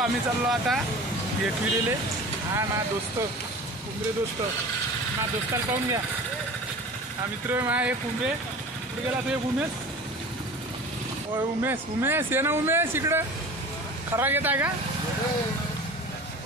आम्ही चाललो आता एकविरेले. हा ना दोस्त कुंभरे दोस्त ना दोस्ताला पाहून घ्या. हा मित्र मा हे कुंभरे. कुठे गेला तू? एक उमेश. होय उमेश. उमेश ये ना उमेश इकडं. खरा घेत आहे का?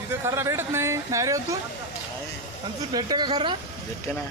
इथं खरा भेटत नाही. नाही रे तू आणि तू भेटते का खरा? भेटते ना.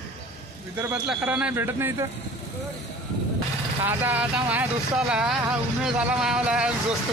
विदर्भातला खरा नाही भेटत नाही इथं. आता आता माझ्या दोस्ताला हा उमेश आला मायावाला दोस्त.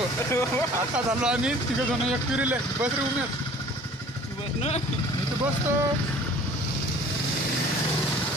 आता चाललो आम्ही तिघं जण एकविरेले. बस रे उमेश. बस ना इथं बसतो.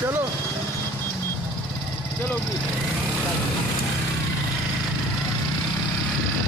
चलो चलो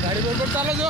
गाडी बरोबर चालव जो.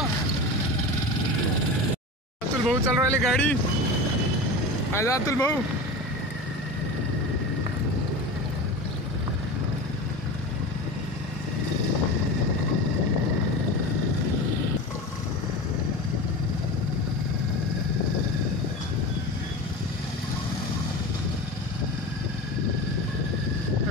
अतुल भाऊ चालू राहिले गाडी. आज अतुल भाऊ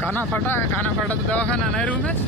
कानाफाटाचा दवाखाना नाही रे उमेश.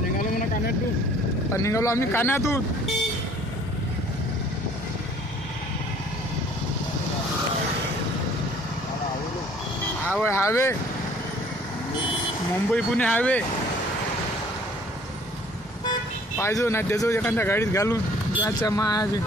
निघालो म्हणा कान्यातून. निघालो आम्ही कान्यातून. हायवे मुंबई पुणे हायवे पाहिजे ना. त्याचं एखाद्या गाडीत घालून याच्या मागे.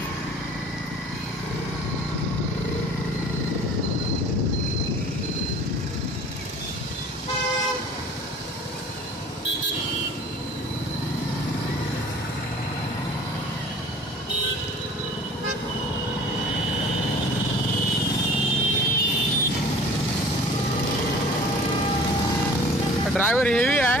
ड्रायव्हर हेवी आहे.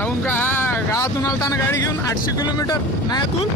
अजून का हा गावातून आलता ना गाडी घेऊन 800 किलोमीटर. नाही तू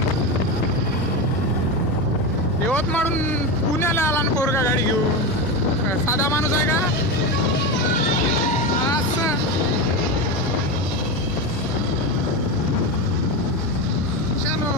यवतमाळून पुण्याला आला ना पोरगा गाडी घेऊन. साधा माणूस आहे का? असं चलो.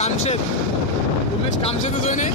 कामशेत. उमेश कामशेतच आहे.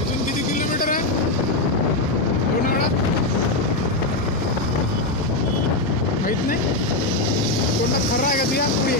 इथून किती किलोमीटर आहे लोणावळा माहित नाही. कोणता खरा आहे का तुझ्या पुढे?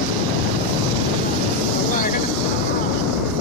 खरा आहे का?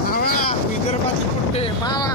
मावा विदर्भाची कुठे मावा.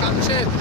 कामशेत.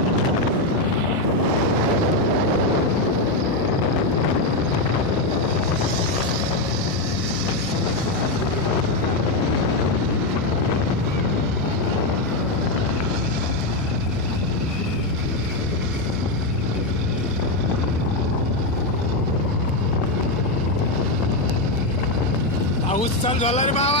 पाऊस चालू झाला रे बाबा.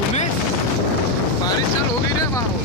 उमेश बारिश चालू हो गई रे बाबा.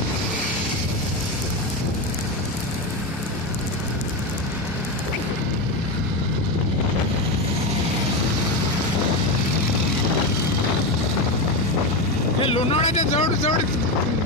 हे लोणावळ्याच्या जवळ जवळ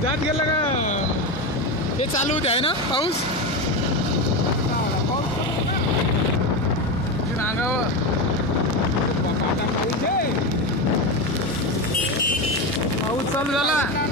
जात गेला का हे चालू होते आहे ना पाऊस. नागाव पाऊस चालू झाला.